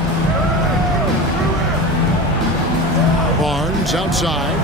Barnes outside.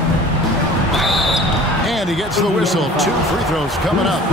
And he gets the whistle. 2 free throws coming up.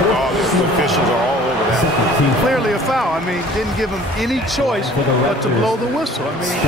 Oh, the officials are all over that. Clearly a foul. I mean, didn't give him any choice but to blow the whistle. I mean, you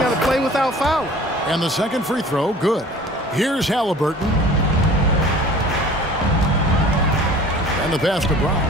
got to play without fouling. And the second free throw, good. Here's Halliburton. And the pass to Brown.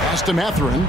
Pass to Mathurin.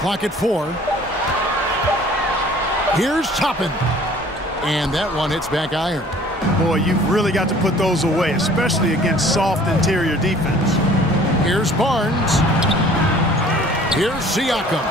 Clock at 4. Here's Toppin. And that one hits back iron. Boy, you've really got to put those away, especially against soft interior defense. Here's Barnes. Here's Siakam.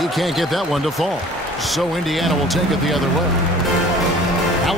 He can't get that one to fall. So Indiana will take it the other way.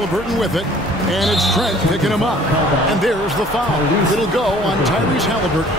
Halliburton with it, and it's Trent picking him up. And there's the foul. It'll go on Tyrese Halliburton.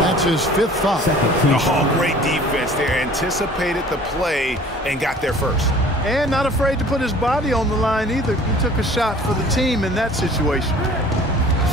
That's his 5th foul. Oh, great defense there. Anticipated the play and got there first. And not afraid to put his body on the line either. He took a shot for the team in that situation.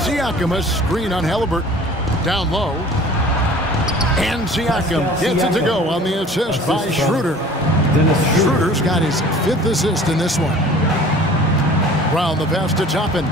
Siakam, a screen on Halliburton. Down low. And Siakam gets it to go on the assist by Schroeder. Schroeder's got his 5th assist in this one. Brown the pass to Toppin.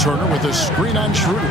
Turner with a screen on Schroeder.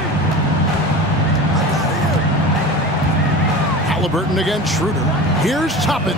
Halliburton against Schroeder. Here's Toppin.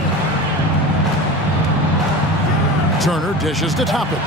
Turner dishes to Toppin.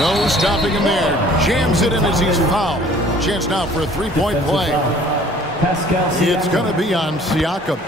No stopping him there. Jams it in as he's fouled. Chance now for a 3-point play. It's going to be on Siakam.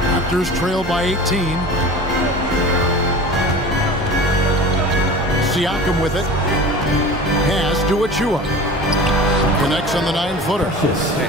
Raptors trail by 18. Siakam with it. Pass to Achua. Connects on the 9-footer.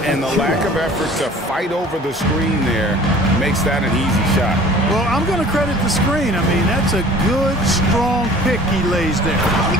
And the lack of effort to fight over the screen there makes that an easy shot. Well, I'm going to credit the screen. I mean, that's a good, strong pick he lays there.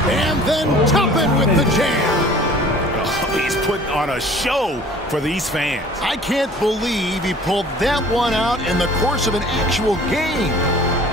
And then Toppin with the jam. He's putting on a show for these fans. I can't believe he pulled that one out in the course of an actual game.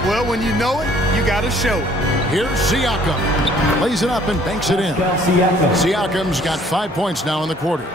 Well, when you know it, you got to show it. Here's Siakam. Lays it up and banks it in. Siakam's got 5 points now in the quarter.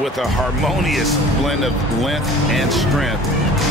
With a harmonious blend of length and strength,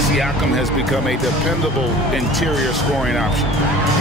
Siakam has become a dependable interior scoring option.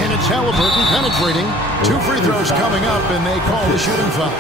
And it's Halliburton penetrating. 2 free throws coming up, and they call the shooting foul.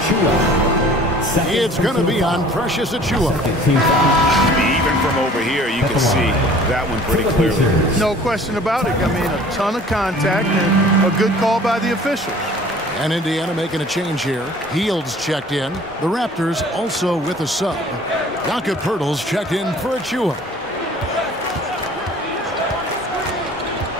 It's going to be on Precious Achua. Even from over here, you can see that one pretty clearly. No question about it. I mean, a ton of contact and a good call by the officials. And Indiana making a change here. Hields checked in. The Raptors also with a sub. Jakob Poeltl's checked in for Achua.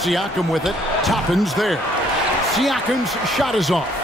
Siakam with it. Toppin's there. Siakam's shot is off.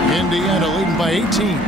Indiana leading by 18.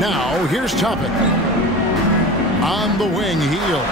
Now, here's Toppin. On the wing, Hield.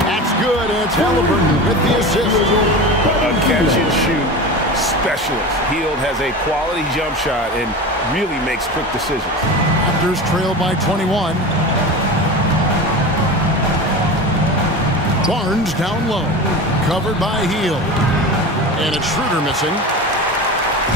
That's good, and it's Halliburton with the assist. A catch-and-shoot specialist. Hield has a quality jump shot and really makes quick decisions. Raptors trail by 21. Barnes down low. Covered by Hield. And it's Schroeder missing.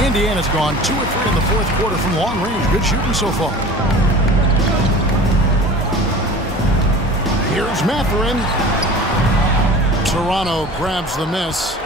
Indiana's gone 2 or 3 in the 4th quarter from long range. Good shooting so far. Here's Mathurin. Toronto grabs the miss.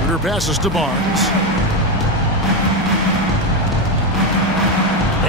Schroeder passes to Barnes.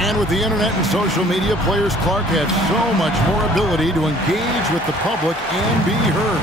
And with the internet and social media, players Clark have so much more ability to engage with the public and be heard.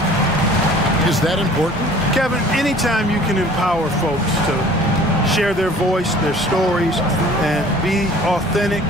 Is that important? Kevin, anytime you can empower folks to share their voice, their stories, and be authentic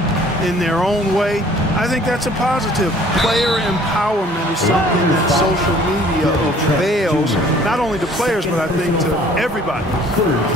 in their own way, I think that's a positive. Player empowerment is something that social media avails, not only to players, but I think to everybody.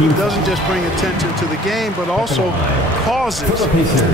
It doesn't just bring attention to the game, but also causes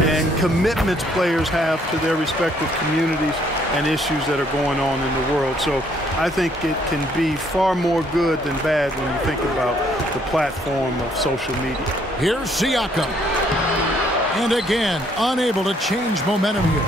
and commitments players have to their respective communities and issues that are going on in the world. So I think it can be far more good than bad when you think about the platform of social media. Here's Siakam. And again, unable to change momentum here.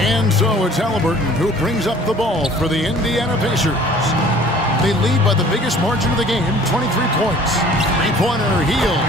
And so it's Halliburton who brings up the ball for the Indiana Pacers. They lead by the biggest margin of the game, 23 points. Three-pointer Hield.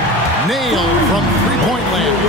Nailed from three-point land.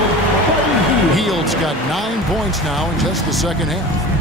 Hield's got 9 points now in just the second half.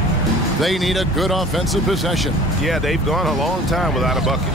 They need a good offensive possession. Yeah, they've gone a long time without a bucket.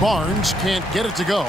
Barnes can't get it to go.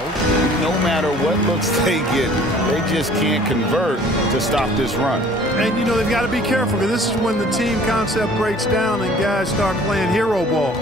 No matter what looks they get, they just can't convert to stop this run. And, you know, they've got to be careful because this is when the team concept breaks down and guys start playing hero ball.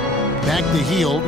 Back to Hield.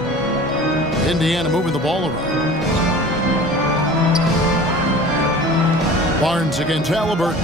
Indiana moving the ball around. Barnes against Halliburton.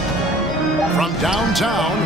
From downtown,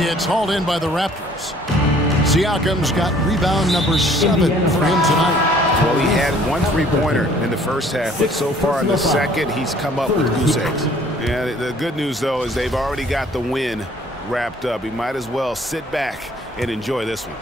it's hauled in by the Raptors. Siakam's got rebound number 7 for him tonight. Well, he had 1 3-pointer in the first half, but so far in the second, he's come up with goose eggs. Yeah, the good news, though, is they've already got the win wrapped up. He might as well sit back and enjoy this one.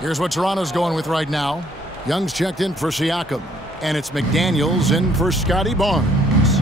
Here's what Toronto's going with right now. Young's checked in for Siakam, and it's McDaniels in for Scotty Barnes.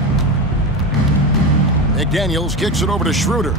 McDaniels kicks it over to Schroeder.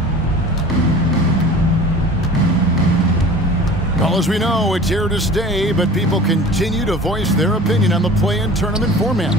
Well, as we know, it's here to stay, but people continue to voice their opinion on the play-in tournament format.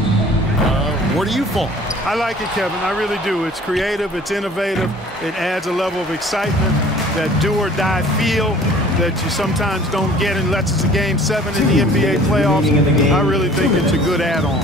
Where do you fall? I like it, Kevin. I really do. It's creative. It's innovative. It adds a level of excitement, that do-or-die feel that you sometimes don't get unless it's a Game 7 in the NBA playoffs. I really think it's a good add-on.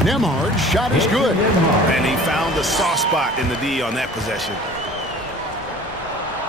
Nembhard's shot is good. And he found the soft spot in the D on that possession.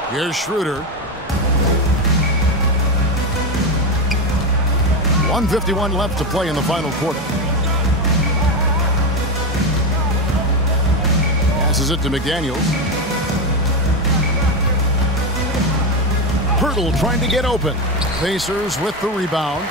Here's Schroeder. 1:51 left to play in the final quarter. Passes it to McDaniels. Poeltl trying to get open. Pacers with the rebound.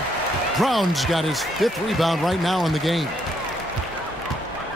Brown's got his 5th rebound right now in the game.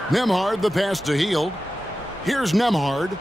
Nembhard, the pass to Hield. Here's Nembhard.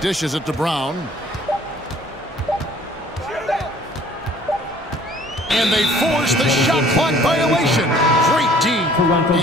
Dishes it to Brown. And they force the shot clock violation. Great D.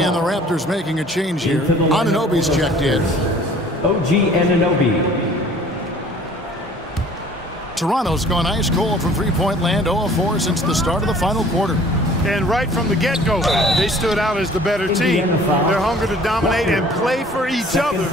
And the Raptors making a change here. Anunoby's checked in. OG Anunoby. Toronto's gone ice cold from three-point land, 0 of 4 since the start of the final quarter. And right from the get-go, they stood out as the better team. Their hunger to dominate and play for each other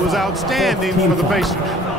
was outstanding for the Pacers.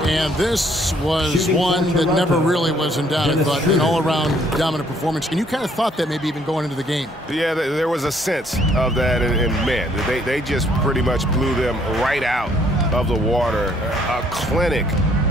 And this was one that never really was in doubt, I thought, an all-around dominant performance. And you kind of thought that maybe even going into the game. Yeah, there was a sense of that, and man, they just pretty much blew them right out of the water. A clinic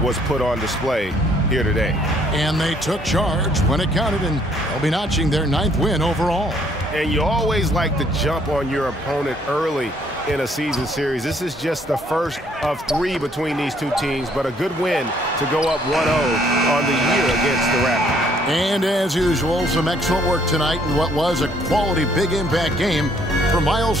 was put on display here today. And they took charge when it counted, and they'll be notching their 9th win overall. And you always like to jump on your opponent early in a season series. This is just the first of 3 between these two teams, but a good win to go up 1-0 on the year against the Raptors. And as usual, some excellent work tonight in what was a quality big impact game for Miles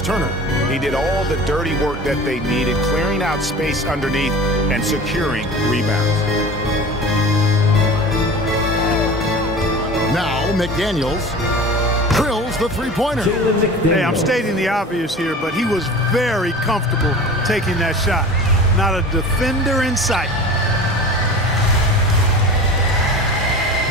Turner. He did all the dirty work that they needed, clearing out space underneath and securing rebounds. Now McDaniels drills the three-pointer. Hey, I'm stating the obvious here, but he was very comfortable taking that shot. Not a defender in sight.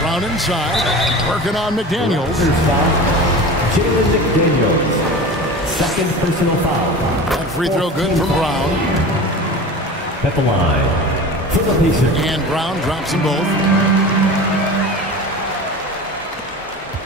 Brown inside, working on McDaniels. Jalen McDaniels, 2nd personal foul. That free throw good from Brown. At the line for the Pacers. And Brown drops them both.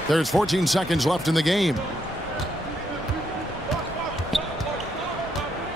There's 14 seconds left in the game.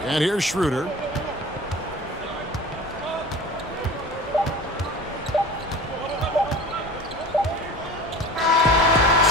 And here's Schroeder.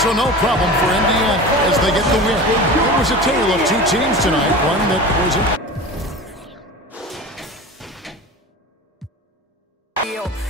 So no problem for Indiana as they get the win. It was a tale of 2 teams tonight. One that was in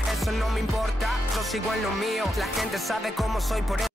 Eso no me importa, yo sigo en lo mío. La gente sabe cómo soy, por eso